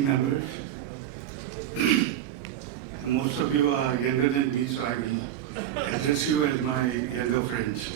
committee members. Most of you are younger than me, so I will address you as my younger friends.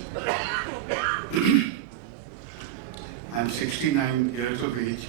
I'm 69 years of age,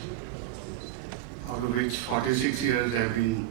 out of which 46 years have been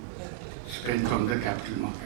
spent on the capital market.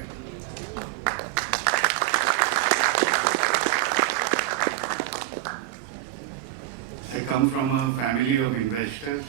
I come from a family of investors,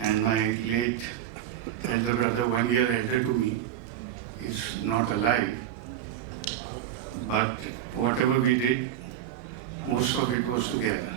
and my late elder brother, 1 year elder to me, is not alive. But whatever we did, most of it was together.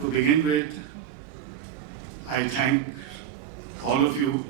To begin with, I thank all of you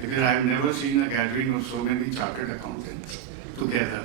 because I have never seen a gathering of so many chartered accountants together.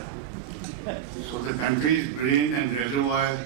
So the country's brain and reservoir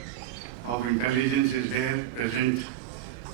of intelligence is there, present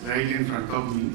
right in front of me.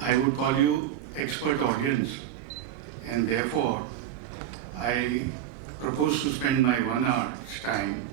I would call you expert audience, and therefore I propose to spend my 1 hour's time.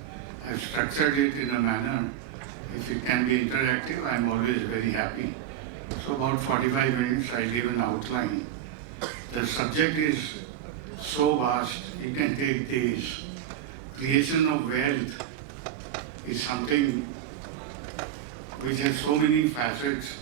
I've structured it in a manner, if it can be interactive, I'm always very happy. So about 45 minutes, I give an outline. The subject is so vast, it can take days. Creation of wealth is something which has so many facets,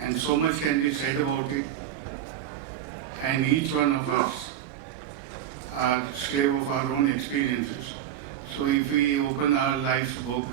and so much can be said about it. And each one of us are slave of our own experiences. So if we open our life's book,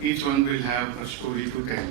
each one will have a story to tell.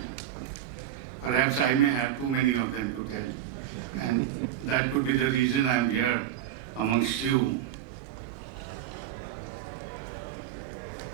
Perhaps I may have too many of them to tell. And that could be the reason I'm here amongst you.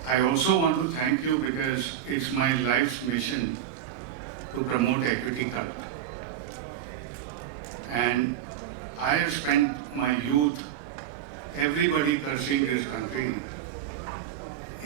I also want to thank you because it's my life's mission to promote equity cut. And I have spent my youth, everybody cursing this country.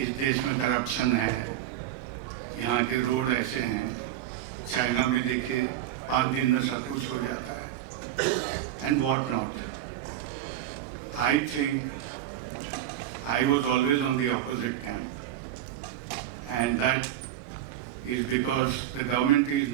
इस देश में corruption है, यहाँ के road ऐसे हैं, China में देखिए 5 दिन में सब कुछ हो जाता है, and what not. I think I was always on the opposite camp, and that is because the government is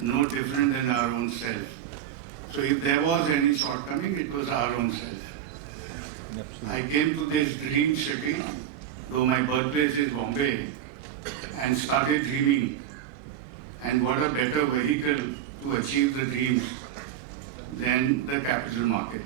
no different than our own self. So if there was any shortcoming, it was our own self. I came to this dream city, though my birthplace is Bombay, and started dreaming. And what a better vehicle to achieve the dreams than the capital market.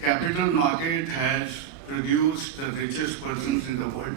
Capital market has produced the richest persons in the world.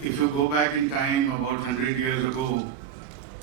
If you go back in time about 100 years ago,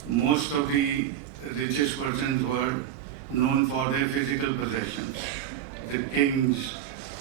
most of the richest persons were known for their physical possessions. The kings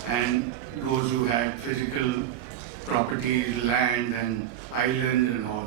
and those who had physical properties, land and islands and all.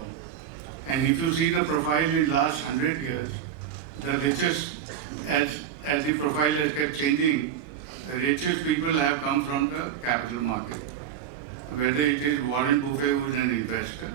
And if you see the profile in the last 100 years, the richest, as the profile has kept changing, the richest people have come from the capital market. Whether it is Warren Buffett, who is an investor,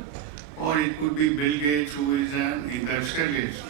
or it could be Bill Gates, who is an industrialist,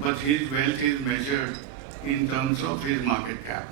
but his wealth is measured in terms of his market cap.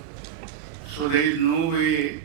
So there is no way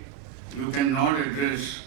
you cannot address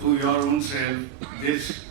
to your own self this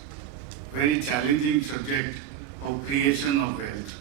very challenging subject of creation of wealth.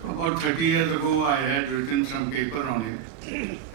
So about 30 years ago, I had written some paper on it,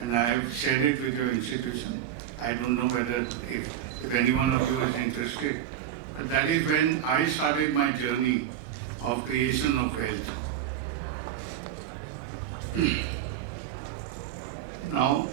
and I have shared it with your institution. I don't know whether if any one of you is interested, but that is when I started my journey of creation of wealth. Now,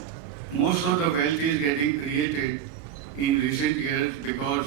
most of the wealth is getting created in recent years because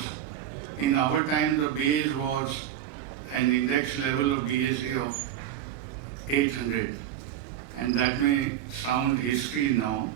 in our time the base was an index level of BSE of 800, and that may sound history now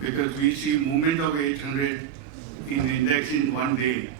because we see movement of 800 in index in 1 day.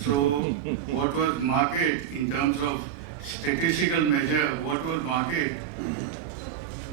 So what was market in terms of statistical measure, what was market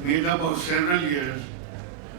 made up of several years,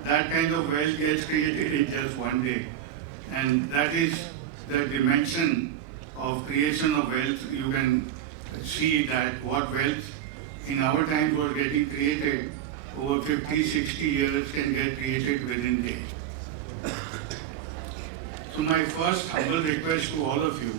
that kind of wealth gets created in just 1 day. And that is the dimension of creation of wealth. You can see that what wealth in our time was getting created over 50, 60 years can get created within days. So my first humble request to all of you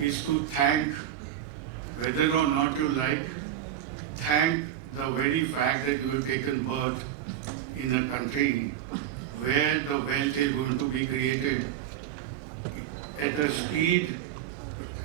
is to thank, whether or not you like, thank the very fact that you have taken birth in a country where the wealth is going to be created at a speed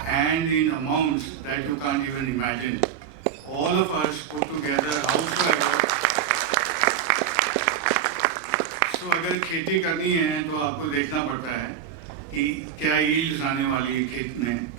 and in amounts that you can't even imagine. All of us put together, howsoever. So अगर खेती करनी है तो आपको देखना पड़ता है कि क्या यील्ड्स आने वाली है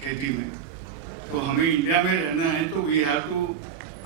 खेती में. तो हमें इंडिया में रहना है तो we have to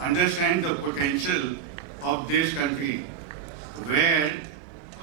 understand the potential of this country where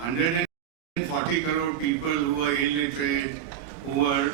140 crore people who are illiterate, who are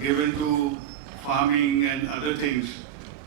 given to farming and other things,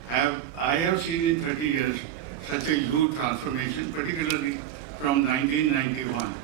I have seen in 30 years such a huge transformation, particularly from 1991.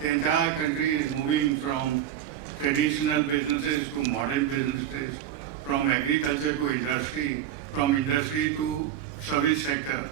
The entire country is moving from traditional businesses to modern businesses, from agriculture to industry, from industry to service sector.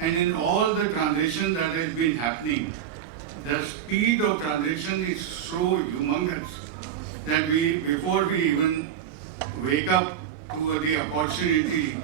And in all the transition that has been happening, the speed of transition is so humongous that before we even wake up to the opportunity,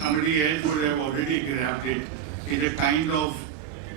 somebody else would have already grabbed it. It's a kind of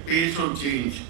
pace of change.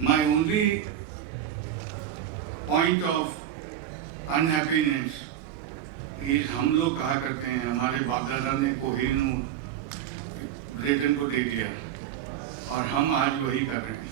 My only point of unhappiness is हम लोग कहा करते हैं हमारे बाप दादा ने Kohinoor Britain को दे दिया और हम आज वही कर रहे हैं.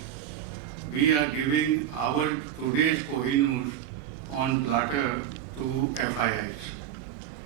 We are giving our today's Kohinoor on platter to FIIs.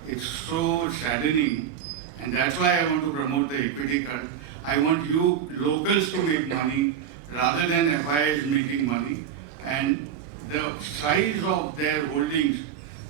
It's so saddening, and that's why I want to promote the equity card. I want you locals to make money rather than FIIs making money. And the size of their holdings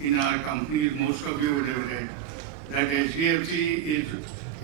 in our companies, most of you would have read that HDFC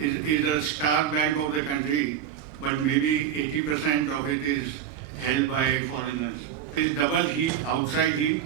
is a star bank of the country, but maybe 80% of it is held by foreigners. It's double heat, outside heat,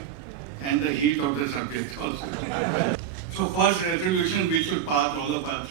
and the heat of the subject also. So first resolution we should pass, all of us,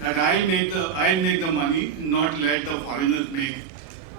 that I'll make the money, not let the foreigners make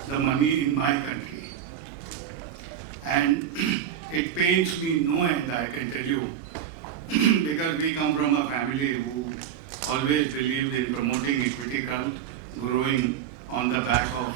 the money in my country. And it pains me no end, I can tell you, because we come from a family who always believed in promoting equity cult, growing on the back of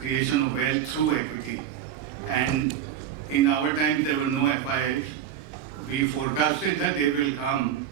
creation of wealth through equity. And in our times there were no FIIs. We forecasted that they will come,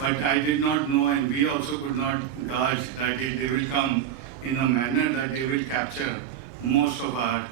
but I did not know, and we also could not gauge that they will come in a manner that they will capture most of our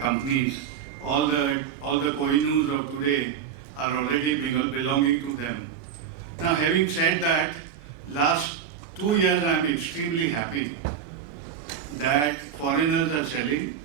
companies. All the Kohinoors of today are already belonging to them. Now, having said that, last 2 years I am extremely happy that foreigners are selling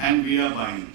and we are buying.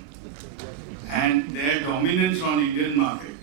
And their dominance on Indian market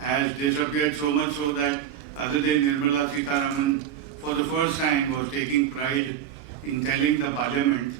has disappeared so much so that other than Nirmala Sitharaman for the first time was taking pride in telling the parliament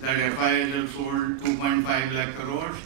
that FIIs have sold 2.5 lakh crores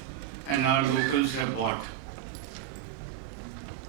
and our locals have bought.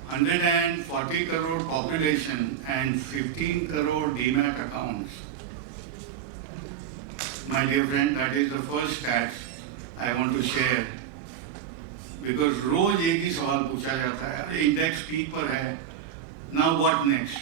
140 crore population and 15 crore demat accounts. My dear friend, that is the first stats I want to share. Because रोज एक ही सवाल पूछा जाता है, index peak पर है, now what next?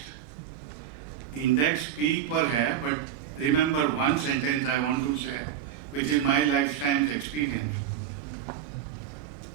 Index peak पर है, but remember one sentence I want to share, which is my lifetime's experience.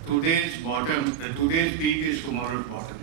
Today's peak is tomorrow's bottom.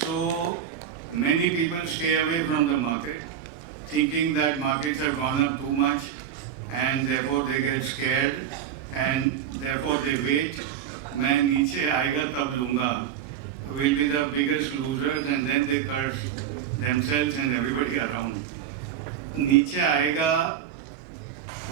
So many people stay away from the market, thinking that markets have gone up too much, and therefore they get scared, and therefore they wait. मैं नीचे आएगा तब लूँगा, will be the biggest losers, and then they curse themselves and everybody around. नीचे आएगा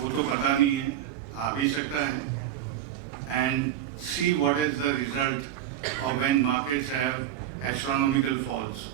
वो तो पता नहीं है, आ भी सकता है. And see what is the result of when markets have astronomical falls.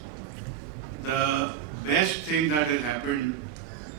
The best thing that has happened,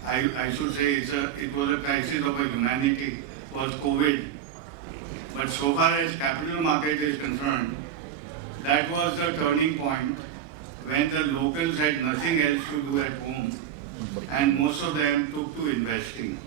I should say, it was a crisis of a humanity, was COVID. But so far as capital market is concerned, that was the turning point when the locals had nothing else to do at home and most of them took to investing.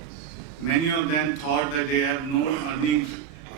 Many of them thought that they have no earnings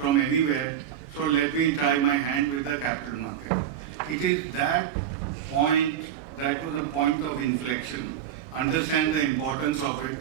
from anywhere, so let me try my hand with the capital market. It is that point, that was a point of inflection. Understand the importance of it.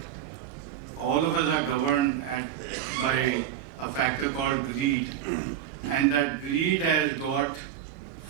All of us are governed by a factor called greed, and that greed has got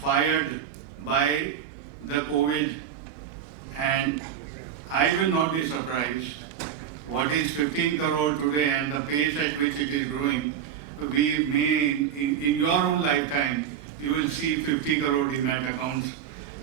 fired by the COVID, and I will not be surprised. What is 15 crore today and the pace at which it is growing, we may, in your own lifetime, you will see 50 crore demat accounts.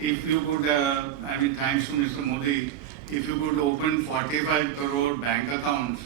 If you could, thanks to Mr. Modi, if you could open 45 crore bank accounts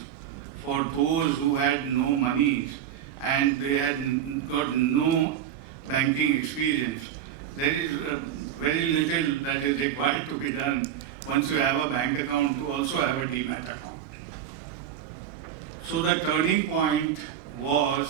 for those who had no money and they had got no banking experience, there is very little that is required to be done once you have a bank account to also have a demat account. So the turning point was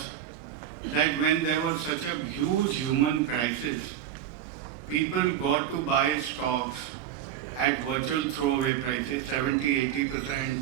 that when there was such a huge human crisis, people got to buy stocks at virtual throwaway prices. 70-80%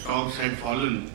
stocks had fallen,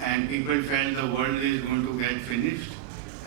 and people felt the world is going to get finished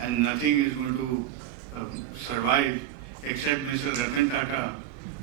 and nothing is going to survive, except Mr. Ratan Tata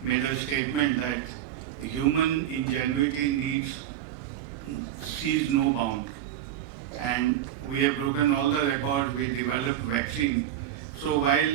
made a statement that human ingenuity sees no bound. And we have broken all the records, we developed vaccine. So while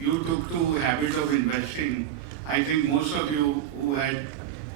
you took to habit of investing, I think most of you who had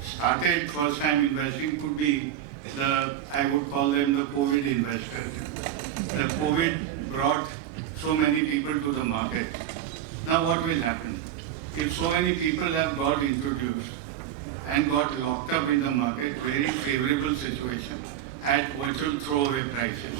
started first time investing could be I would call them the COVID investors. The COVID brought so many people to the market. Now what will happen? If so many people have got introduced and got locked up in the market, very favorable situation at virtual throwaway prices.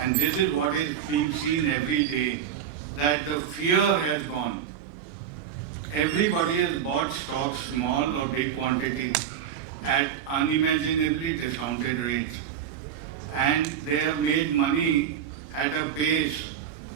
And this is what is being seen every day, that the fear has gone. Everybody has bought stocks, small or big quantity, at unimaginably discounted rates. And they have made money at a pace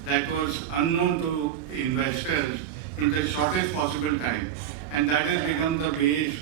that was unknown to investors in the shortest possible time. And that has become the base,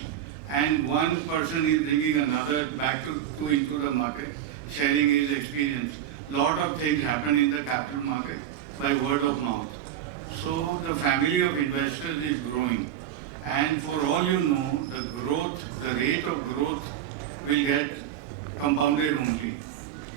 and one person is bringing another back into the market, sharing his experience. Lot of things happen in the capital market by word of mouth. So the family of investors is growing. And for all you know, the rate of growth will get compounded only.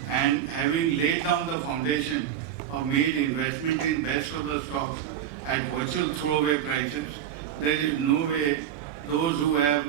And having laid down the foundation or made investment in best of the stocks at virtual throwaway prices, there is no way those who have,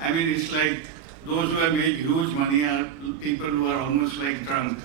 it's like those who have made huge money are people who are almost like drunk.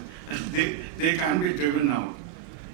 They can't be driven out.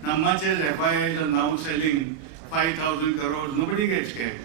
Now much as FIIs are now selling 5,000 crores, nobody gets scared.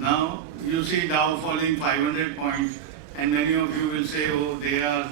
Now you see Dow falling 500 points, and many of you will say, oh, they are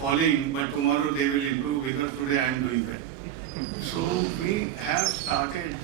falling, but tomorrow they will improve because today I am doing well. So we have started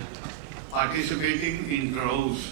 participating in draws.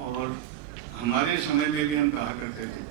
और हमारे समय में भी हम कहा करते थे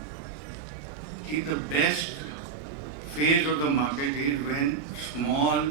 कि the best phase of the market is when small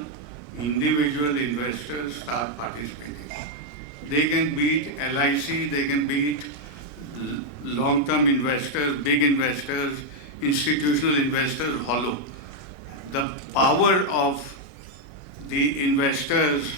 individual investors start participating. They can beat LIC, they can beat long-term investors, big investors, institutional investors hollow. The power of the investors,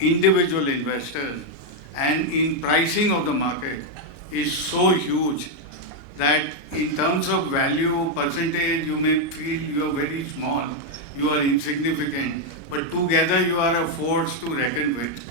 individual investors, and in pricing of the market is so huge that in terms of value, percentage, you may feel you are very small, you are insignificant, but together you are a force to reckon with.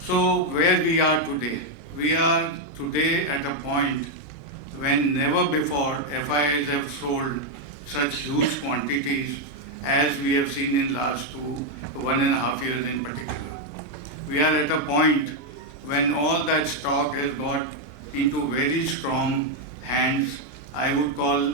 So where we are today? We are today at a point when never before FIIs have sold such huge quantities as we have seen in last 1.5 years in particular. We are at a point when all that stock has got into very strong hands, I would call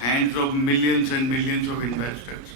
hands of millions and millions of investors.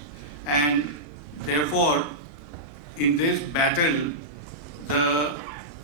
And therefore, in this battle, the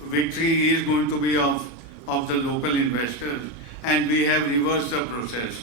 victory is going to be of the local investors, and we have reversed the process.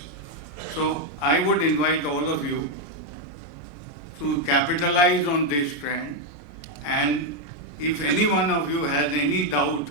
So I would invite all of you to capitalize on this trend, and if any one of you has any doubt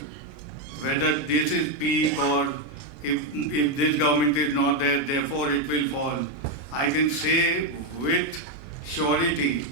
whether this is peak or if this government is not there, therefore it will fall. I can say with surety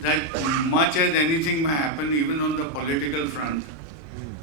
that much as anything may happen, even on the political front,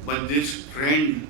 but this trend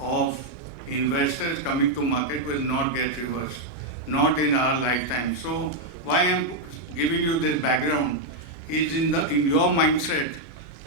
of investors coming to market will not get reversed, not in our lifetime. So why I am giving you this background is in your mindset,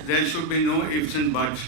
there should be no ifs and buts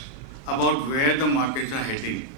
about where the markets are heading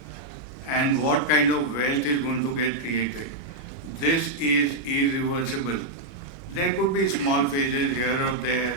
and what kind of wealth is going to get created. This is irreversible. There could be small phases here or there,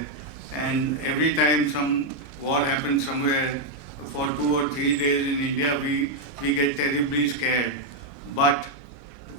and every time some war happens somewhere, for 2 or 3 days in India, we get terribly scared. But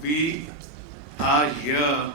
we are here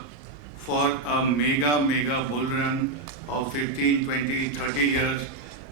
for a mega bull run of 15, 20, 30 years,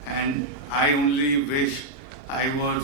and I only wish I was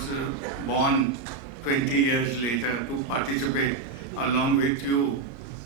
born 20 years later to participate along with you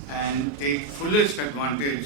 and take fullest advantage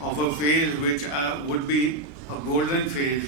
of a phase which would be a golden phase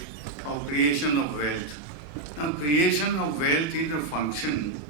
of creation of wealth. Now, creation of wealth is a function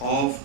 of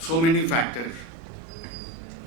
so many factors.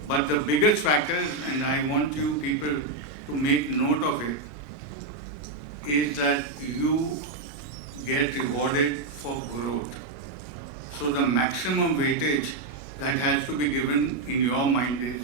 But the biggest factor, and I want you people to make note of it, is that you get rewarded for growth. So the maximum weightage that has to be given in your mind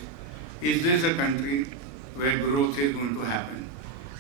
is this a country where growth is going to happen?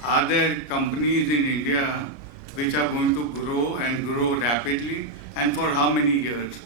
Are there companies in India which are going to grow and grow rapidly, and for how many years?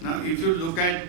Now, if you look at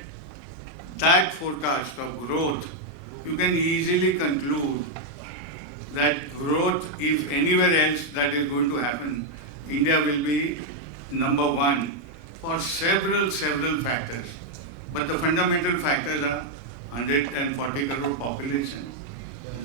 that forecast of growth, you can easily conclude that growth, if anywhere else that is going to happen, India will be number one for several factors. But the fundamental factors are 140 crore population,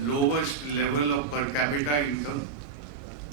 lowest level of per capita income.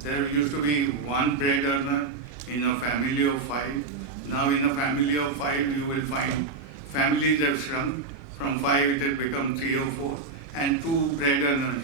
There used to be one bread earner in a family of 5. Now in a family of 5 you will find families have shrunk. From 5 it has become 3 or 4 and 2 bread earners.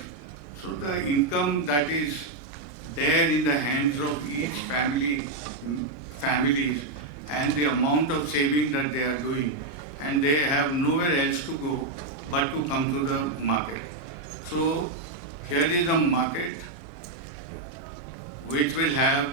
So the income that is there in the hands of each families and the amount of saving that they are doing, and they have nowhere else to go but to come to the market. So here is a market which will have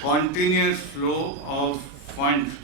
continuous flow of funds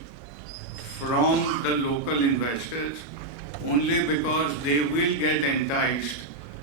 from the local investors only because they will get enticed.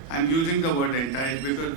I'm using the word enticed because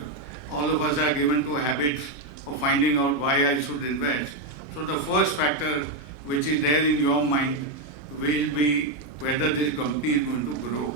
all of us are given to habits of finding out why I should invest. So the first factor which is there in your mind will be whether this company is going to grow,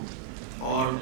or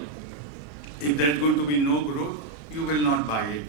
if there is going to be no growth, you will not buy it.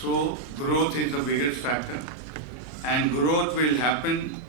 So growth is the biggest factor, and growth will happen.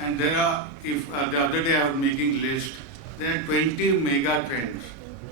And there are, if the other day I was making list, there are 20 mega trends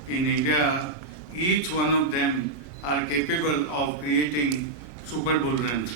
in India. Each one of them are capable of creating super bull runs.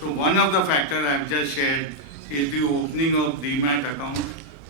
So one of the factors I've just shared is the opening of demat accounts,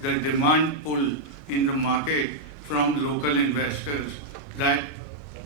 the demand pull in the market from local investors, that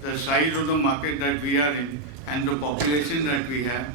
the size of the market that we are in and the population that we have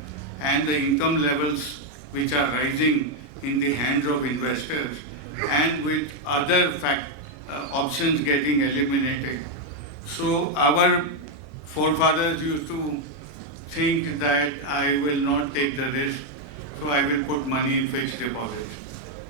and the income levels which are rising in the hands of investors, and with other options getting eliminated. So our forefathers used to think that I will not take the risk, so I will put money in fixed deposits.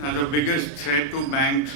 Now the biggest threat to banks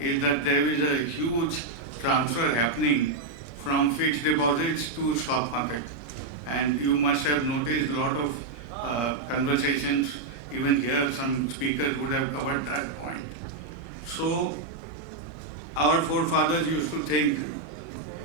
is that there is a huge transfer happening from fixed deposits to stock market. And you must have noticed a lot of conversations, even here some speakers would have covered that point. So our forefathers used to think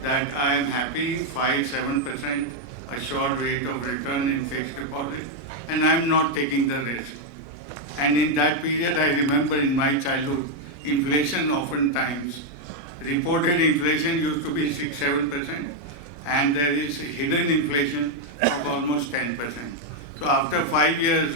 that I am happy 5-7% assured rate of return in fixed deposit, and I am not taking the risk. And in that period, I remember in my childhood, inflation oftentimes, reported inflation used to be 6-7%, and there is hidden inflation of almost 10%. So after 5 years,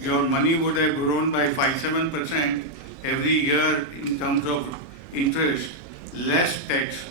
your money would have grown by 5-7% every year in terms of interest, less tax,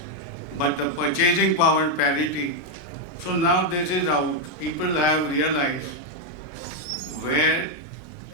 but the purchasing power parity. So now this is out. People have realized where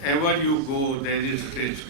ever you go, there is risk.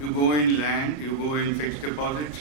You go in land, you go in fixed deposits,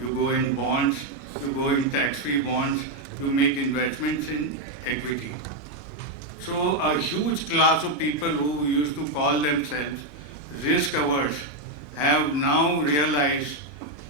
you go in bonds, you go in tax-free bonds, you make investments in equity. So a huge class of people who used to call themselves risk averse have now realized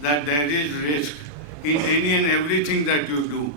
that there is risk in any and everything that you do.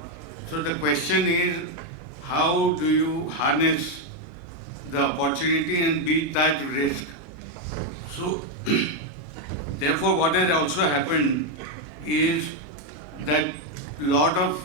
So the question is, how do you harness the opportunity and beat that risk? So therefore what has also happened is that lot of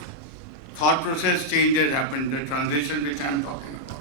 thought process changes happened, the transition which I am talking about.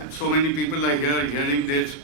And so many people are here hearing this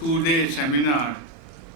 2-day seminar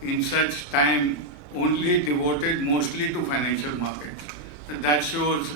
in such time only devoted mostly to financial markets. That shows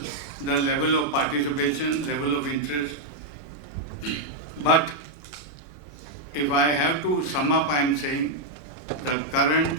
the level of participation, level of interest. But if I have to sum up, I am saying the current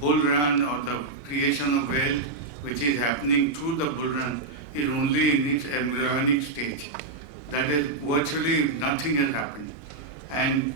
bull run or the creation of wealth which is happening through the bull run is only in its embryonic stage. That is, virtually nothing has happened. And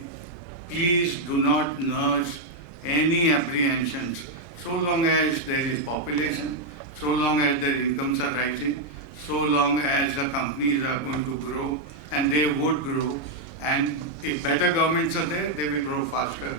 please do not nurse any apprehensions. So long as there is population, so long as their incomes are rising, so long as the companies are going to grow, and they would grow, and if better governments are there, they will grow faster.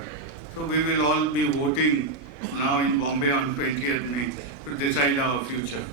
So we will all be voting now in Bombay on 20th May to decide our future.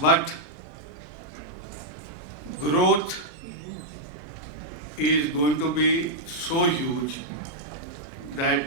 But growth is going to be so huge that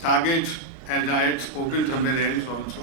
targets, as I had spoken somewhere else also,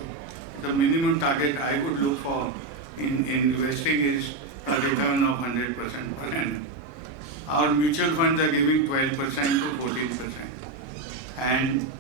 the minimum target I would look for in investing is a return of 100% per annum. Our mutual funds are giving 12% to 14%. And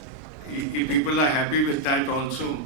if people are happy with that also,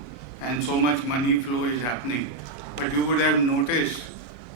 and so much money flow is happening, but you would have noticed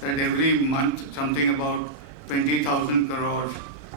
that every month something about 20,000 crores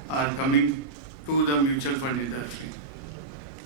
are coming to the mutual fund industry.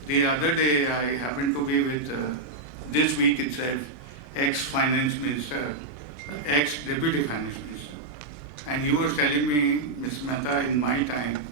The other day I happened to be with, this week itself, ex-finance minister, ex-deputy finance minister. And he was telling me, Ms. Mehta, in my time,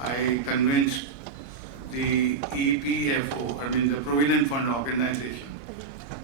I convinced the EPFO, the Provident Fund Organization,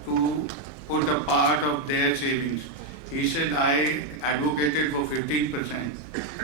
to put a part of their savings. He said, I advocated for 15%.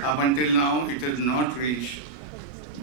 Up until now, it has not reached.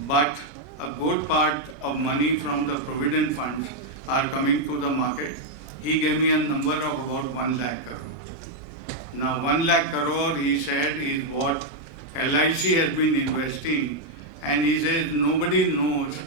But a good part of money from the provident funds are coming to the market. He gave me a number of about 1 lakh crore. Now 1 lakh crore, he said, is what LIC has been investing, and he says nobody knows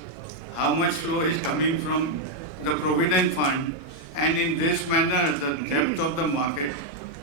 how much flow is coming from the provident fund, and in this manner the depth of the market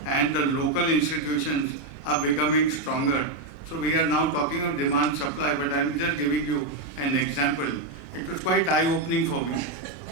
and the local institutions are becoming stronger. So we are now talking of demand supply, but I am just giving you an example. It was quite eye-opening for me.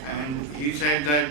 And he said that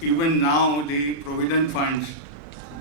even now the provident funds,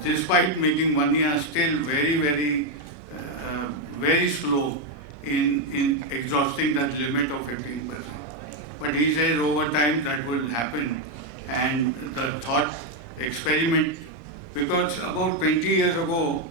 despite making money, are still very slow in exhausting that limit of 15%. But he says over time that will happen, and the thought experiment, because about 20 years ago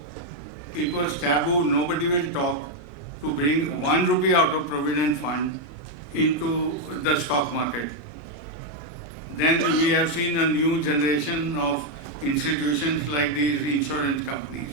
it was taboo, nobody will talk to bring 1 rupee out of provident fund into the stock market. Then we have seen a new generation of institutions like these insurance companies.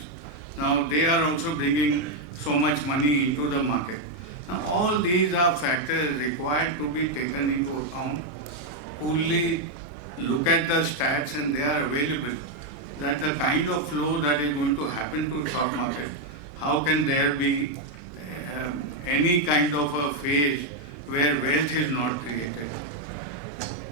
Now they are also bringing so much money into the market. Now all these are factors required to be taken into account. Only look at the stats and they are available, that the kind of flow that is going to happen to stock market, how can there be any kind of a phase where wealth is not created.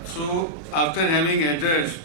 So after having addressed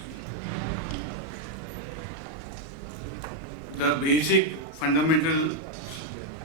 the basic fundamental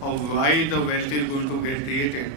of why the wealth is going to get created,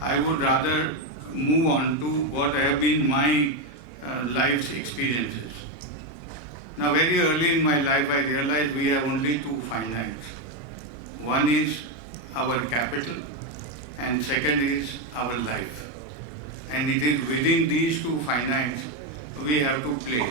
I would rather move on to what have been my life's experiences. Now very early in my life I realized we have only 2 finites. One is our capital and second is our life. And it is within these 2 finites we have to play.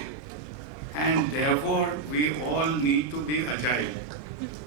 And therefore we all need to be agile.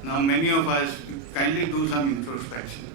Now many of us, kindly do some introspection.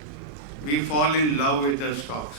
we fall in love with the stocks.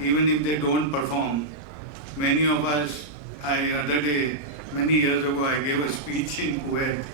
Even if they don't perform, many of us, other day, many years ago, I gave a speech in Kuwait.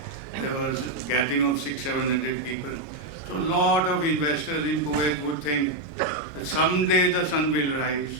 There was a gathering of 600-700 people. So a lot of investors in Kuwait would think that someday the sun will rise.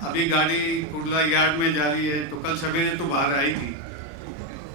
अभी गाड़ी Kurla yard में जा रही है तो कल सवेरे तो बाहर आएगी.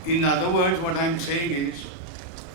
In other words, what I am saying is,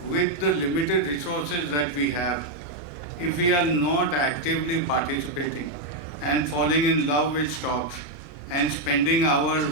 with the limited resources that we have, if we are not actively participating and falling in love with stocks and spending our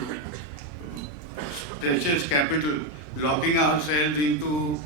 precious capital, locking ourselves into,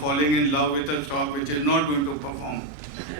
falling in love with a stock which is not going to perform.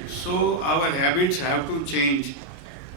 So our habits have to change,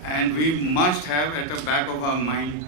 and we must have at the back of our mind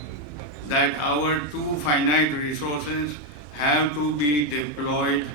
that our too finite resources have to be deployed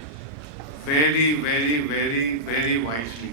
very, very, very, very wisely.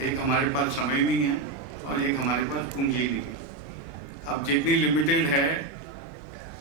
एक हमारे पास समय नहीं है और एक हमारे पास पूंजी नहीं है. अब जितनी लिमिटेड है,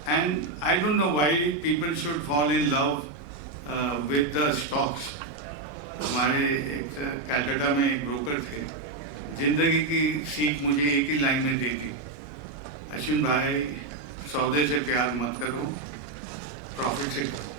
and I don't know why people should fall in love with the stocks. हमारे एक कलकत्ता में एक ब्रोकर थे, जिंदगी की सीख मुझे एक ही लाइन में दी थी, अश्विन भाई सौदे से प्यार मत करो, प्रॉफिट से करो.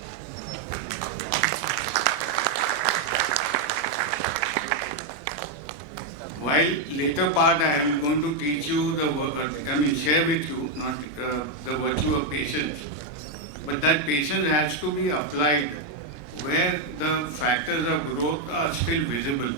While later part I am going to teach you share with you not the virtue of patience, but that patience has to be applied where the factors of growth are still visible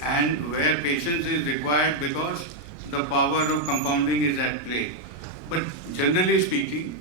and where patience is required because the power of compounding is at play. But generally speaking,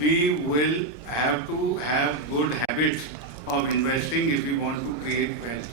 we will have to have good habits of investing if we want to create wealth.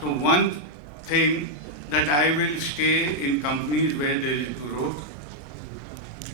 So one thing that I will stay in companies where there is growth.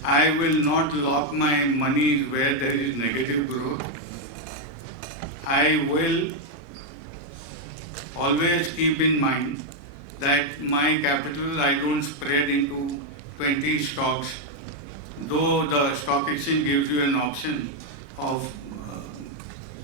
I will not lock my money where there is negative growth. I will always keep in mind that my capital I don't spread into 20 stocks, though the stock exchange gives you an option of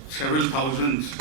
several thousands,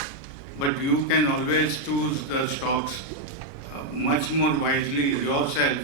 but you can always choose the stocks much more wisely yourself,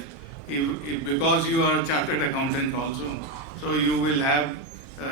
because you are a chartered accountant also. So you will have,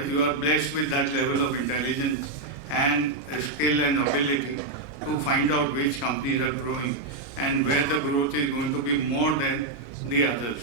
you are blessed with that level of intelligence and skill and ability to find out which companies are growing and where the growth is going to be more than the others.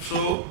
So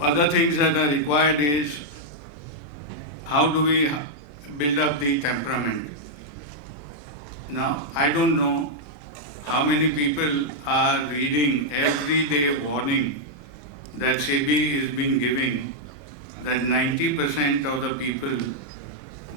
other things that are required is how do we build up the temperament. Now, I don't know how many people are reading everyday warning that SEBI is being giving, that 90% of the people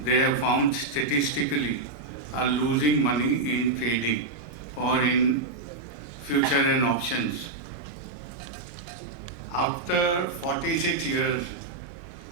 they have found statistically are losing money in trading or in future and options. After 46 years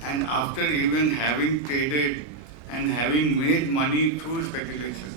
and after even having traded and having made money through speculation,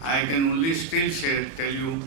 I can only still tell you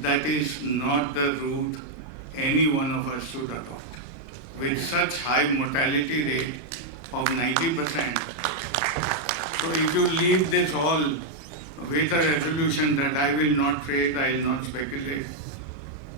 that is not the route any one of us should adopt. With such high mortality rate of 90%, so if you leave this all with a resolution that I will not trade, I will not speculate,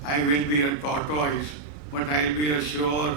I will be a tortoise, but I will be a sure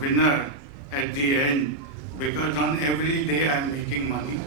winner at the end, because on every day I am making money.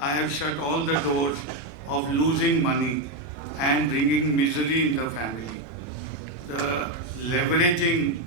I have shut all the doors of losing money and bringing misery in the family. The leveraging,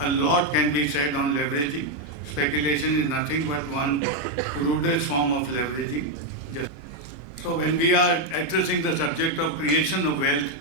a lot can be said on leveraging. Speculation is nothing but one crudest form of leveraging. So when we are addressing the subject of creation of wealth,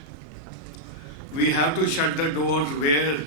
we have to shut the doors where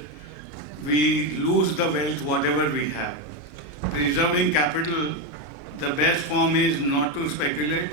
we lose the wealth, whatever we have. Preserving capital, the best form is not to speculate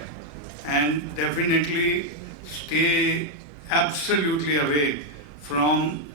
and definitely stay absolutely away from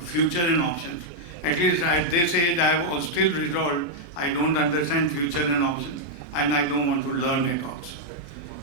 future and options. At least at this age, I have still resolved, I don't understand future and options and I don't want to learn it also.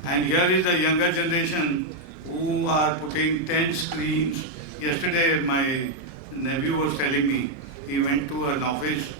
And here is the younger generation who are putting 10 screens. Yesterday, my nephew was telling me, he went to an office,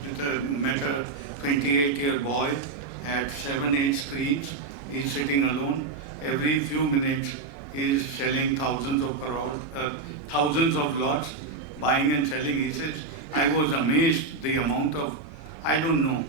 met a 28-year boy, had 7-8 screens, He's sitting alone. Every few minutes, he's selling thousands of lots, buying and selling. He says, I was amazed the amount of, I don't know.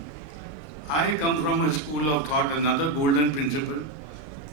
I come from a school of thought, another golden principle.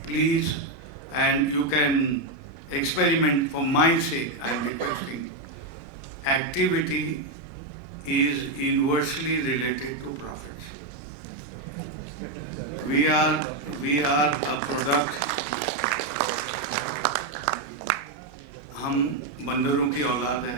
Please, and you can experiment for my sake, I am requesting. Activity is inversely related to profits. We are a product. हम बंदरों की औलाद है.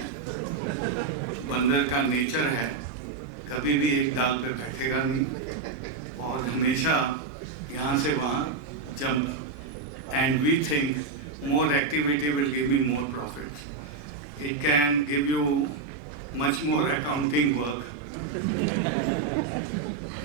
बंदर का nature है कभी भी एक डाल पे बैठेगा नहीं और हमेशा यहाँ से वहाँ jump. And we think more activity will give me more profits. It can give you much more accounting work,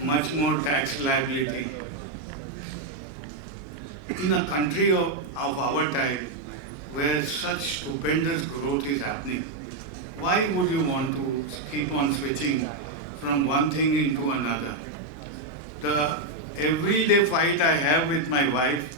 much more tax liability. In a country of our type, where such stupendous growth is happening, why would you want to keep on switching from one thing into another? The everyday fight I have with my wife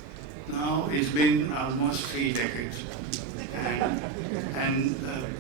now is been almost 3 decades. And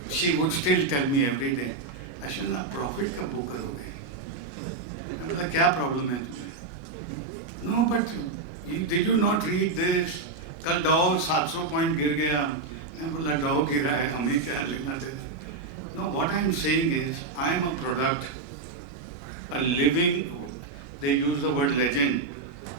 she would still tell me every day, Ashwin, profit कब वो करोगे? मैं बोला क्या problem है तुम्हें? No, but did you not read this? कल डाउ 700 पॉइंट गिर गया. मैं बोला डाउ गिरा है हमें क्या लेना देना. No, what I am saying is I am a product, a living. They use the word legend,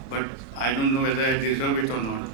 but I don't know whether I deserve it or not.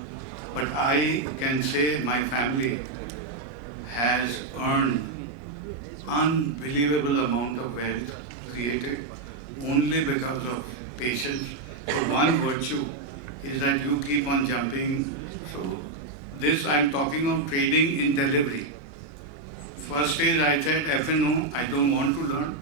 But I can say my family has earned unbelievable amount of wealth created only because of patience. So one virtue is that you keep on jumping. So this I am talking of trading in delivery. First stage I said F&O I don't want to learn.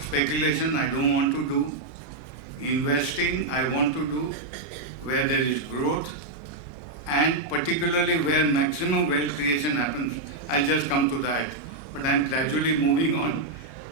Speculation I don't want to do. Investing I want to do where there is growth and particularly where maximum wealth creation happens. I'll just come to that. But I'm gradually moving on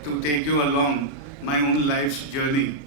to take you along my own life's journey.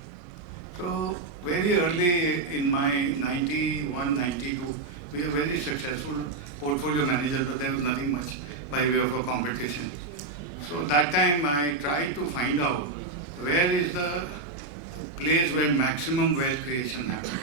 So very early in my 91, 92, we were very successful portfolio managers, but there was nothing much by way of a competition. So that time I tried to find out where is the place where maximum wealth creation happens.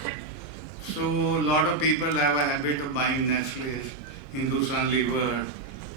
So a lot of people have a habit of buying Nestle's, Hindustan Lever,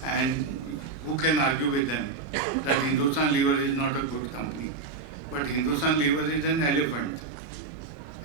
and who can argue with them that Hindustan Lever is not a good company. But Hindustan Lever is an elephant.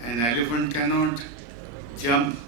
An elephant cannot jump,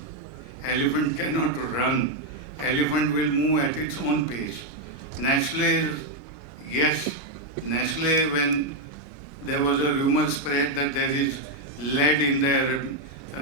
elephant cannot run, elephant will move at its own pace. Nestle, yes, Nestle, when there was a rumor spread that there is lead in their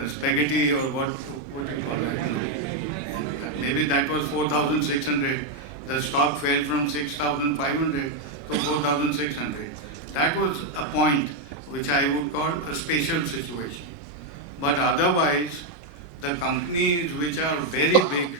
spaghetti or what do you call that? Maybe that was 4,600. The stock fell from 6,500 to 4,600. That was a point which I would call a special situation. But otherwise, the companies which are very big,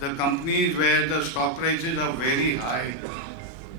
the companies where the stock prices are very high,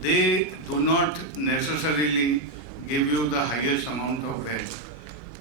they do not necessarily give you the highest amount of wealth.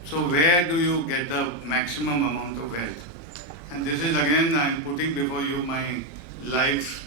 So where do you get the maximum amount of wealth? And this is again, I am putting before you my life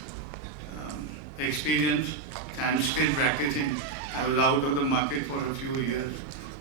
experience. I am still practicing. I was out of the market for a few years.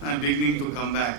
I am beginning to come back.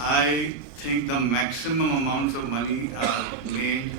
I think the maximum amounts of money are made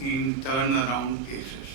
in turnaround cases.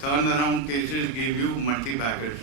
Turnaround cases give you multi-baggers.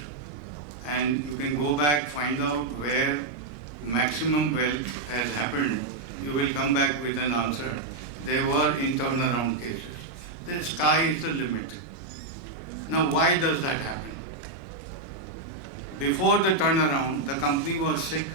And you can go back, find out where maximum wealth has happened. You will come back with an answer. They were in turnaround cases. The sky is the limit. Now why does that happen? Before the turnaround, the company was sick.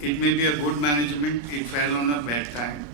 It may be a good management, it fell on a bad time.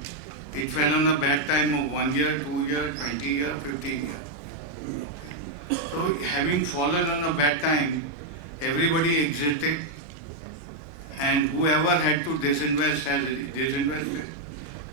It fell on a bad time of 1 year, 2 years, 20 years, 15 years. So having fallen on a bad time, everybody exited and whoever had to disinvest has disinvested.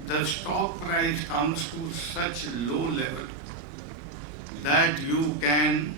The stock price comes to such low level that you can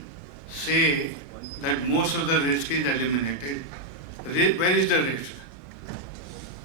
say that most of the risk is eliminated. Where is the risk?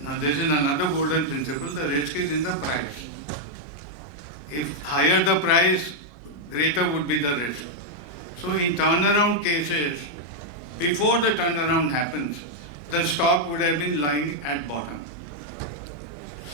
Now this is another golden principle, the risk is in the price. If higher the price, greater would be the risk. So in turnaround cases, before the turnaround happens, the stock would have been lying at bottom.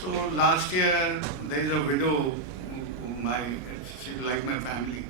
So last year, there is a widow, she's like my family.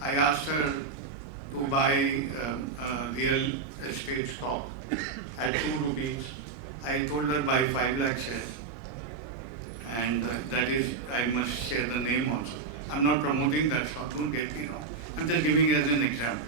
I asked her to buy real estate stock at 2 rupees. I told her buy 5 lakh shares. And that is, I must share the name also. I'm not promoting that stock, don't get me wrong. I'm just giving as an example.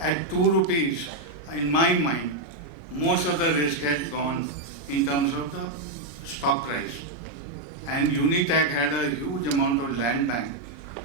At 2 rupees, in my mind, most of the risk had gone in terms of the stock price. And Unitech had a huge amount of land bank.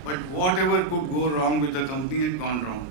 But whatever could go wrong with the company had gone wrong.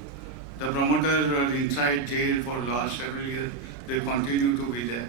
The promoters were inside jail for the last several years. They continue to be there.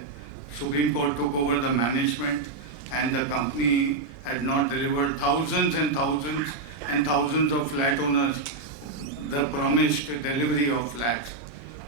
Supreme Court took over the management and the company had not delivered thousands and thousands and thousands of flat owners the promised delivery of flats.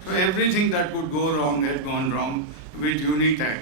So everything that could go wrong had gone wrong with Unitech.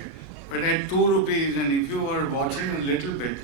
But at 2 rupees, and if you were watching a little bit,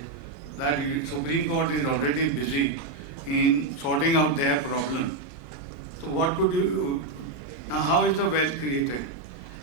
that Supreme Court is already busy in sorting out their problem. So what could you do? Now how is the wealth created?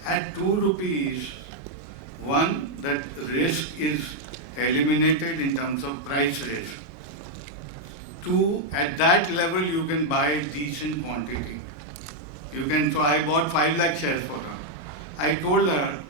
At 2 rupees, one, that risk is eliminated in terms of price risk. Two, at that level you can buy decent quantity. So I bought 5 lakh shares for her. I told her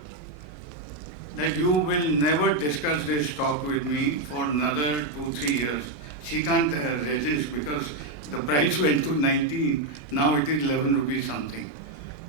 that you will never discuss this stock with me for another 2-3 years. She can't resist because the price went to 19, now it is 11 rupees something.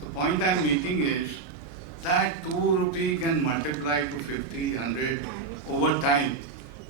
The point I am making is that 2 rupee can multiply to 50, 100 over time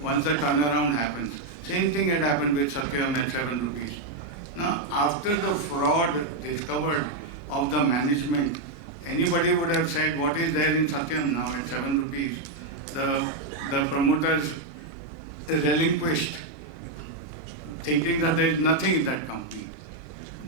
once the turnaround happens. Same thing had happened with Satyam at 7 rupees. Now, after the fraud discovered of the management, anybody would have said, what is there in Satyam now at 7 rupees? The promoters relinquished, thinking that there is nothing in that company.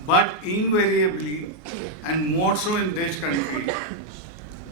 But invariably, and more so in this country,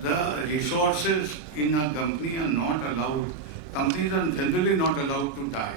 the resources in a company are not allowed, companies are generally not allowed to die.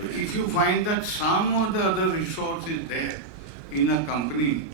So if you find that some or the other resource is there in a company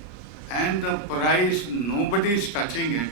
and the price, nobody is touching it,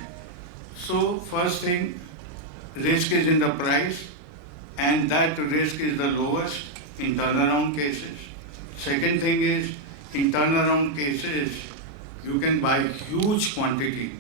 so first thing, risk is in the price and that risk is the lowest in turnaround cases. Second thing is, in turnaround cases, you can buy huge quantity.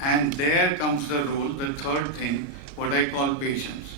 And there comes the role, the third thing, what I call patience.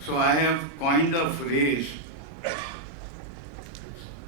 So I have coined a phrase,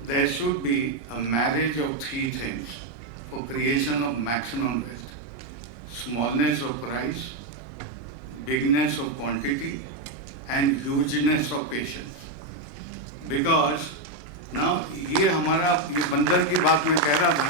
there should be a marriage of 3 things for creation of maximum wealth. Smallness of price, bigness of quantity, and hugeness of patience. Because now ये बंदर की बात मैं कह रहा था,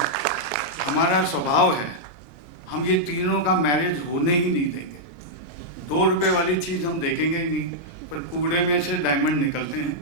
हमारा स्वभाव है, हम ये तीनों का मैरिज होने ही नहीं देंगे। 2 रुपए वाली चीज हम देखेंगे ही नहीं, पर कूड़े में से डायमंड निकलते हैं।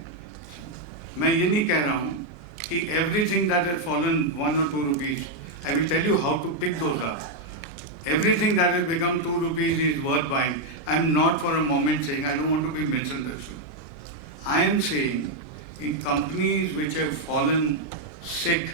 मैं ये नहीं कह रहा हूँ कि everything that has fallen 1 or 2 rupees, I will tell you how to pick those up. Everything that has become 2 rupees is worth buying. I am not for a moment saying, I don't want to be misunderstood. I am saying, in companies which have fallen sick,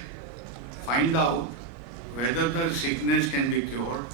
find out whether the sickness can be cured.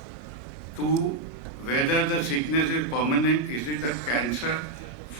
2, whether the sickness is permanent, is it a cancer,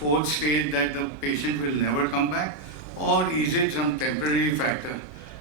4th stage that the patient will never come back, or is it some temporary factor?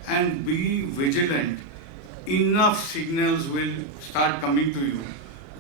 And be vigilant. Enough signals will start coming to you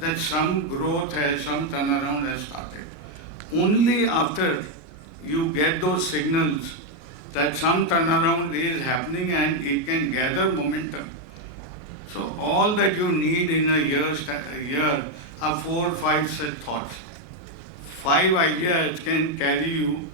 that some growth has, some turnaround has started. Only after you get those signals that some turnaround is happening and it can gather momentum. So all that you need in a year are 4 or 5 such thoughts. 5 ideas can carry you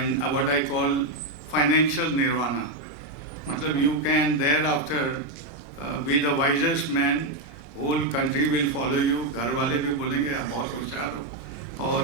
in what I call financial nirvana. You can thereafter be the wisest man, whole country will follow you, घर वाले भी बोलेंगे आप बहुत होशियार हो, और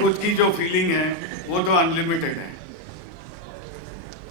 खुद की जो फीलिंग है वो तो अनलिमिटेड है.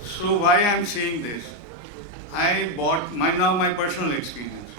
So why I am saying this? I bought my personal experience.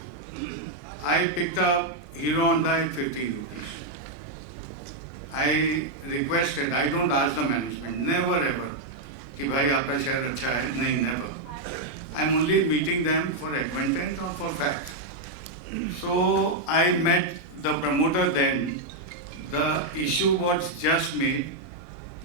I picked up Hero Honda at 50 rupees. I requested, I don't ask the management, never ever, कि भाई आपका शेयर अच्छा है, नहीं, never. I'm only meeting them for acquaintance or for fact. So I met the promoter then. The issue was just made.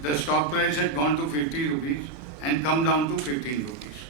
The stock price had gone to 50 rupees and come down to 15 rupees.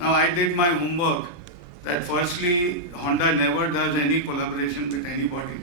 Now I did my homework that firstly Honda never does any collaboration with anybody,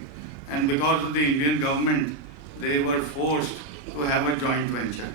and because of the Indian government they were forced to have a joint venture.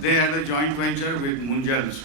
They had a joint venture with Munjals.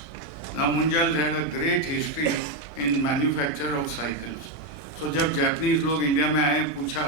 Now Munjals had a great history in manufacture of cycles. So जब Japanese लोग India में आए पूछा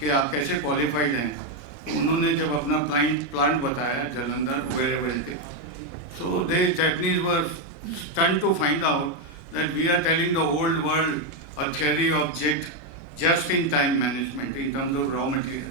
कि आप कैसे qualified हैं, उन्होंने जब अपना प्लांट बताया जालंधर वेरेवल के, so the Japanese were stunned to find out that we are telling the whole world a theory of just-in-time management in terms of raw material,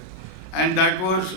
and that was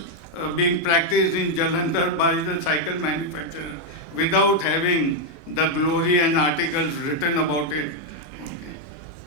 being practiced in Jalandhar by the cycle manufacturer without having the glory and articles written about it. Okay.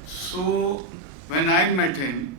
So when I met him,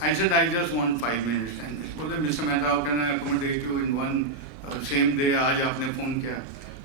I said, I just want 5 minutes. And he said, Mr. Mehta, how can I accommodate you in one same day? आज आपने phone किया.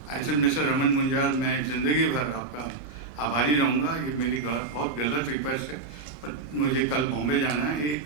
I said, Mr. Raman Munjal, मैं जिंदगी भर आपका आभारी रहूँगा. ये मेरी बहुत गलत रिक्वेस्ट है, पर मुझे कल बॉम्बे जाना है.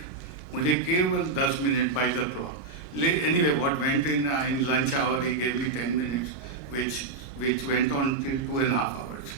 मुझे केवल 10 minute by the clock. Anyway, what went in lunch hour, he gave me 10 minutes, which went on till 2.5 hours.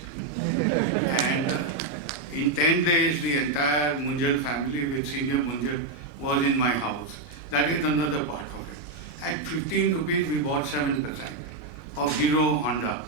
And in 10 days, the entire Munjal family with senior Munjal was in my house. That is another part of it. At 15 rupees, we bought 7% of Hero Honda.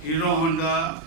Hero Honda,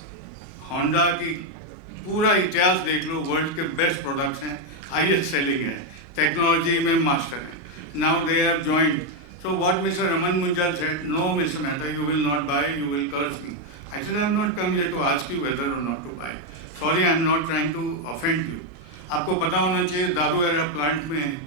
Honda की पूरा इतिहास देख लो, world के best products हैं, highest selling है, technology में master हैं. Now they have joined. So what Mr. Raman Munjal said, no Mr. Mehta, you will not buy, you will curse me. I said, I have not come here to ask you whether or not to buy. Sorry, I am not trying to offend you. आपको पता होना चाहिए दारू era plant में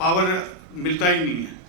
power मिलता ही नहीं है.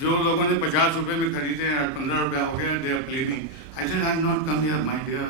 जो लोगों ने 50 रुपए में खरीदे हैं 15 रुपया हो गया, they are claiming. I said, I have not come here, my dear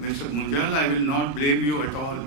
Mr. Munjal, I will not blame you at all.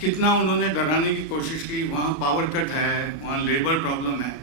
कितना उन्होंने डराने की कोशिश की, वहाँ पावर कट है, वहाँ लेबर प्रॉब्लम है,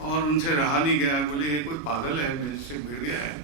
और उनसे रहा नहीं गया. बोले ये कोई पागल है, मेरे से भिड़ गया है.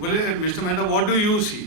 बोले mister Mehta, what do you see?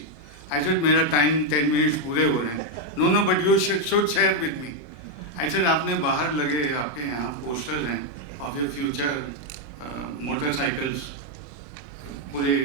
I said मेरा टाइम 10 मिनट्स पूरे हो रहे हैं. No but you should share with me. I said आपने बाहर लगे, आपके यहाँ पोस्टर्स हैं ऑफ योर फ्यूचर मोटरसाइकिल्स, पूरे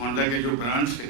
होंडा के जो ब्रांड्स थे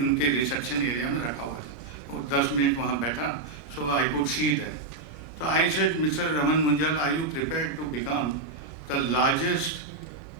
उनके रिसेप्शन एरिया में रखा हुआ था. वो 10 मिनट वहाँ बैठा, so I could see that. So I said, Mr. Raman Munjal, are you prepared to become the largest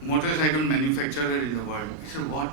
motorcycle manufacturer in the world? He said, what?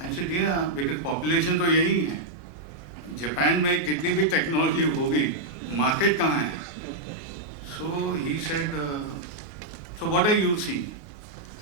I said, yeah, because population तो यही है. Japan में कितनी भी technology होगी, market कहाँ है? So he said, so what are you seeing?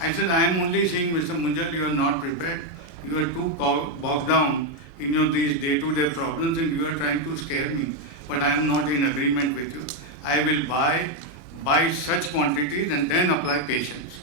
I said, I am only seeing, Mr. Munjal, you are not prepared. You are too bogged down in your these day-to-day problems, and you are trying to scare me. But I am not in agreement with you. I will buy such quantities and then apply patience.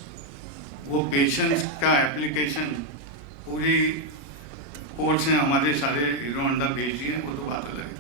वो patience का application पूरी course ने हमारे सारे hero Honda बेच दिए हैं, वो तो बात अलग है.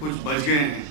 कुछ बच गए हैं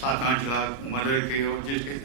7-8 लाख मदर के और जिसके.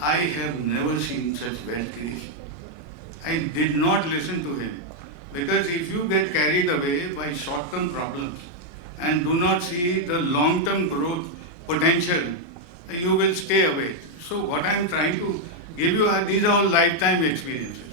I have never seen such wealth creation. I did not listen to him, because if you get carried away by short-term problems and do not see the long-term growth potential, you will stay away. So what I am trying to give you are, these are all lifetime experiences.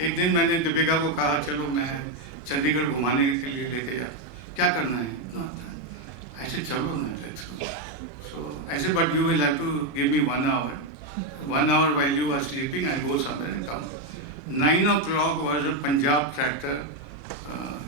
एक दिन मैंने दीपिका को कहा, चलो मैं चंडीगढ़ घुमाने के लिए लेके जा, क्या करना है? ऐसे चलो ना, let's go. So I said, but you will have to give me 1 hour. 1 hour while you are sleeping, I go somewhere and come. 9 o'clock was a Punjab tractor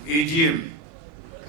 AGM.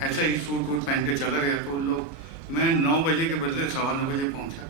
ऐसा ही सूट वूट पहन के चला गया. तो लोग, मैं 9 बजे के बदले 9:15 बजे पहुंचा,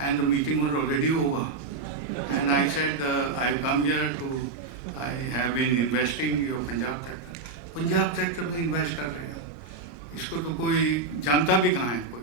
and the meeting was already over. And I said, I have come here to, I have been investing your Punjab tractor. Punjab tractor में invest कर रहे हैं, इसको तो कोई जानता भी कहाँ है कोई.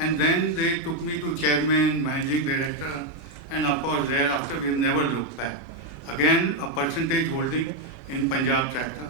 And then they took me to chairman, managing director, and of course thereafter we never looked back. Again, a percentage holding in Punjab tractor.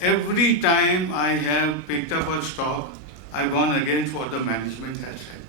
Every time I have picked up a stock, I've gone against what the management has said.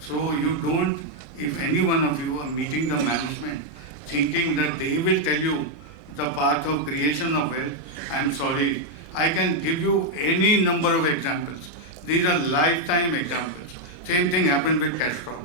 So you don't, if any one of you are meeting the management thinking that they will tell you the path of creation of wealth, I'm sorry. I can give you any number of examples. These are lifetime examples. Same thing happened with Castrol.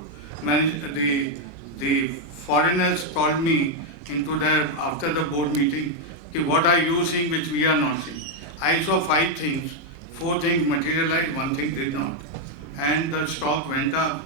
The foreigners called me into their, after the board meeting, कि what are you seeing which we are not seeing? I saw 5 things, 4 things materialized, 1 thing did not. And the stock went up.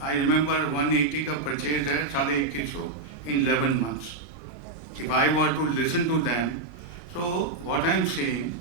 I remember 180 का purchase है 2150 in 11 months. If I were to listen to them, so what I am saying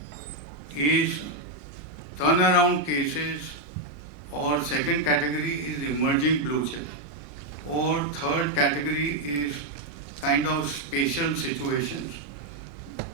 is turnaround cases, or second category is emerging blue chip, or third category is kind of special situations.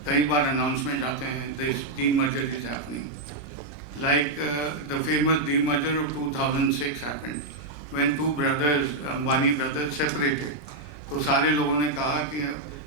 कई बार announcement आते हैं this demerger is happening. Like the famous demerger of 2006 happened when 2 brothers, Ambani brothers separated. तो सारे लोगों ने कहा कि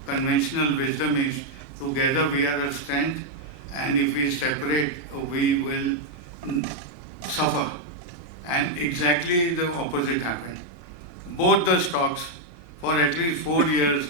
conventional wisdom is together we are a strength, and if we separate we will suffer. And exactly the opposite happened. Both the stocks for at least 4 years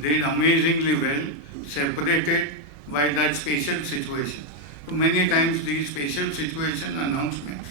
did amazingly well, separated by that special situation. So many times these special situation announcements,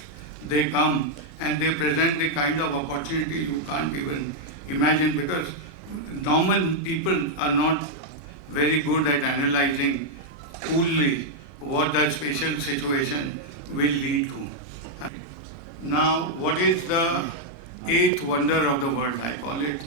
they come and they present the kind of opportunity you can't even imagine, because normal people are not very good at analyzing coolly what that special situation will lead to. Now, what is the 8th wonder of the world? I call it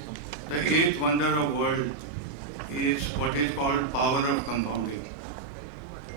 the 8th wonder of the world is what is called power of compounding.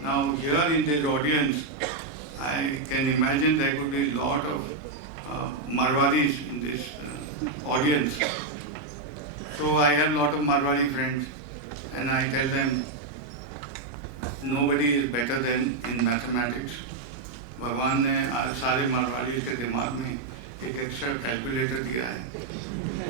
Now, here in this audience, I can imagine there could be a lot of Marwadis in this audience. So I have a lot of Marwadi friends, and I tell them nobody is better than in mathematics. भगवान ने आज सारे मारवाड़ी के दिमाग में एक extra calculator दिया है,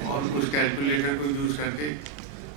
और उस कैलकुलेटर को यूज करके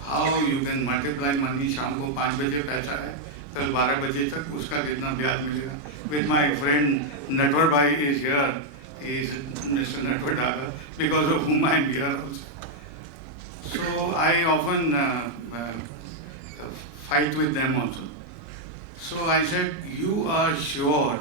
how you can multiply money, शाम को 5 बजे पैसा है, कल 12 बजे तक उसका कितना ब्याज मिलेगा. विद माई फ्रेंड नटवर भाई is here, is mister Natwar Daga, because of whom I am here also. So I often fight with them also. So I said, you are sure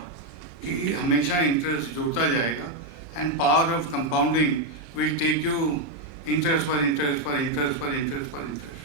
कि हमेशा इंटरेस्ट जुड़ता जाएगा, and power of compounding will take you interest for interest for interest for interest for interest.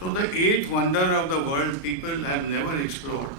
So the 8th wonder of the world people have never explored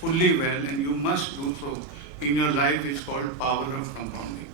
fully well, and you must do so in your life, is called power of compounding.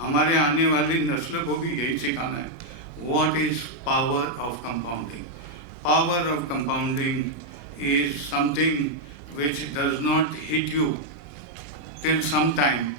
हमारे आने वाली नस्ल को भी यही सिखाना है. What is power of compounding? Power of compounding is something which does not hit you till some time.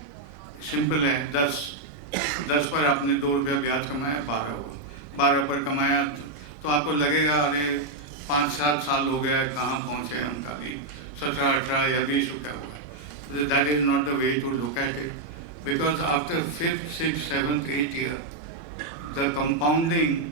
Simple है, 10 पर आपने 2 रुपया ब्याज कमाया, 12 हुआ, 12 पर कमाया तो आपको लगेगा अरे 5-7 साल हो गया, कहाँ पहुँचे हम, कभी 17-18 या 20 रुपया हुआ. That is not the way to look at it, because after 5th, 6th, 7th, 8th year, the compounding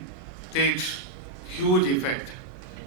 takes huge effect.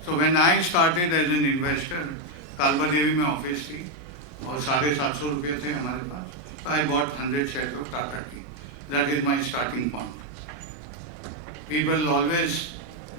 So when I started as an investor, कालबा देवी में ऑफिस थी और 750 रुपये थे हमारे पास. I bought 100 shares of Tata Tea. That is my starting point. People always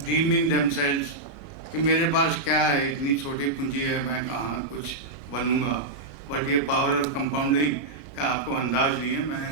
deeming themselves कि मेरे पास क्या है, इतनी छोटी पूंजी है, मैं कहाँ कुछ बनूंगा. बट ये पावर ऑफ कंपाउंडिंग का आपको अंदाज नहीं है. मैं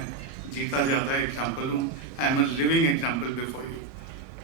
जीता जाता एग्जाम्पल हूँ. I am a living example before you.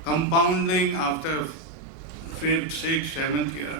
Compounding after 5th, 6th, 7th year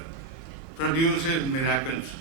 produces miracles,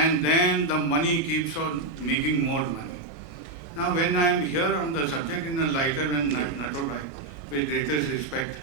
and then the money keeps on making more money. Now when I am here on the subject in a lighter and natural, with greatest respect,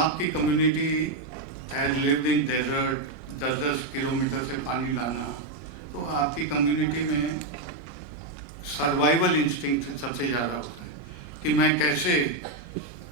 आपकी community has lived in desert, 10-10 kilometre से पानी लाना, तो आपकी community में survival instinct सबसे ज़्यादा होता है कि मैं कैसे,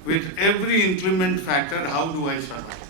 with every increment factor, how do I survive?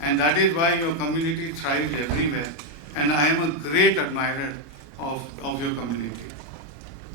And that is why your community thrives everywhere, and I am a great admirer of your community.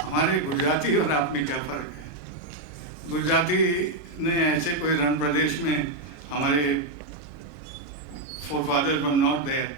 हमारे गुजराती और आप में क्या फ़र्क है? गुजराती ने ऐसे कोई रण प्रदेश में, हमारे forefathers were not there,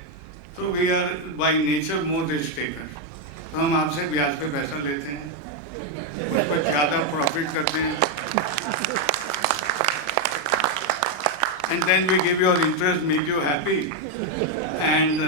so we are by nature more risk takers. तो हम आपसे ब्याज पे पैसा लेते हैं, उस पर ज़्यादा प्रॉफिट करते हैं, and then we give your interest, make you happy, and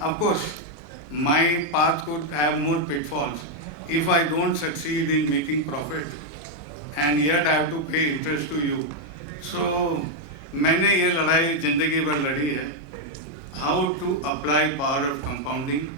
of course my path could have more pitfalls if I don't succeed in making profit, and yet I have to pay interest to you. So मैंने ये लड़ाई जिंदगी भर लड़ी है. How to apply power of compounding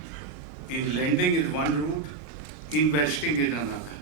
in lending is one route, investing is another.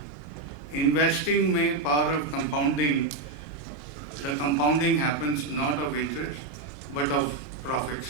Investing में power of compounding, the compounding happens not of interest but of profits.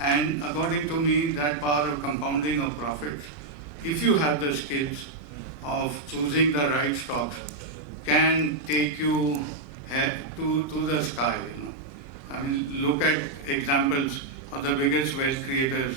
And according to me, that power of compounding of profits, if you have the skills of choosing the right stocks, can take you to the sky. I mean, look at examples of the biggest wealth creators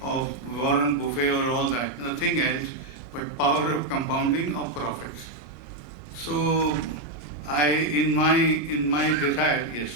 of Warren Buffett or all that. Nothing else but power of compounding of profits. So in my desire, yes.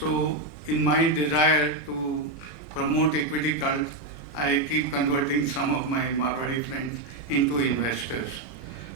So in my desire to promote equity cult, I keep converting some of my Marwari friends into investors.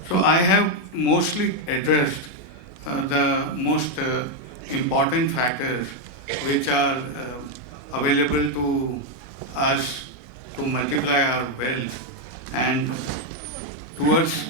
So I have mostly addressed the most important factors which are available to us to multiply our wealth, and towards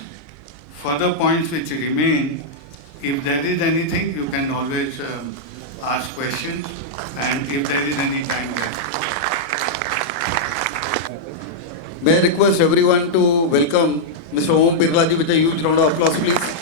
further points which remain, if there is anything, you can always ask questions, and if there is any time left. May I request everyone to welcome Mr. Om Birla ji with a huge round of applause, please.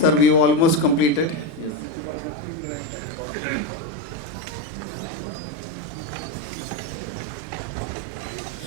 Sir, we almost completed.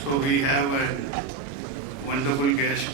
So we have a wonderful guest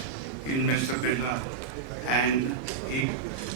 in Mr. Birla, and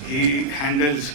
he handles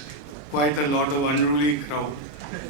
quite a lot of unruly crowd,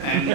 and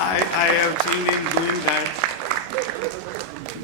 I have seen him doing that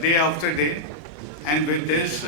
day after day. And with this,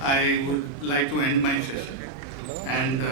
I would like to end my session. And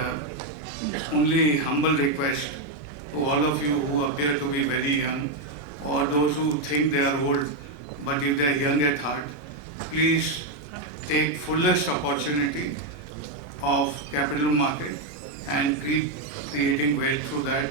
only humble request to all of you who appear to be very young, or those who think they are old, but if they are young at heart, please take fullest opportunity of capital market and keep creating wealth through that,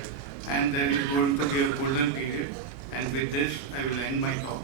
and there is going to be a golden period. And with this, I will end my talk,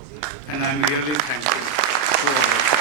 and I am really thankful to all of you.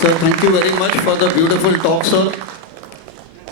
Sir, thank you very much for the beautiful talk, sir.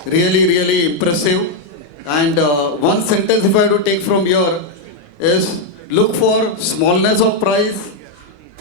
Really impressive. And one sentence if I have to take from here is, look for smallness of price,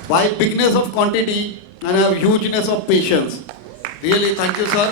buy bigness of quantity, and have hugeness of patience. Really, thank you, sir.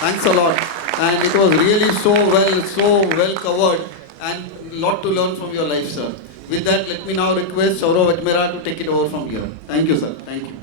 Thanks a lot. And it was really so well covered, and lot to learn from your life, sir. With that, let me now request Saurav Ajmera to take it over from here. Thank you, sir. Thank you.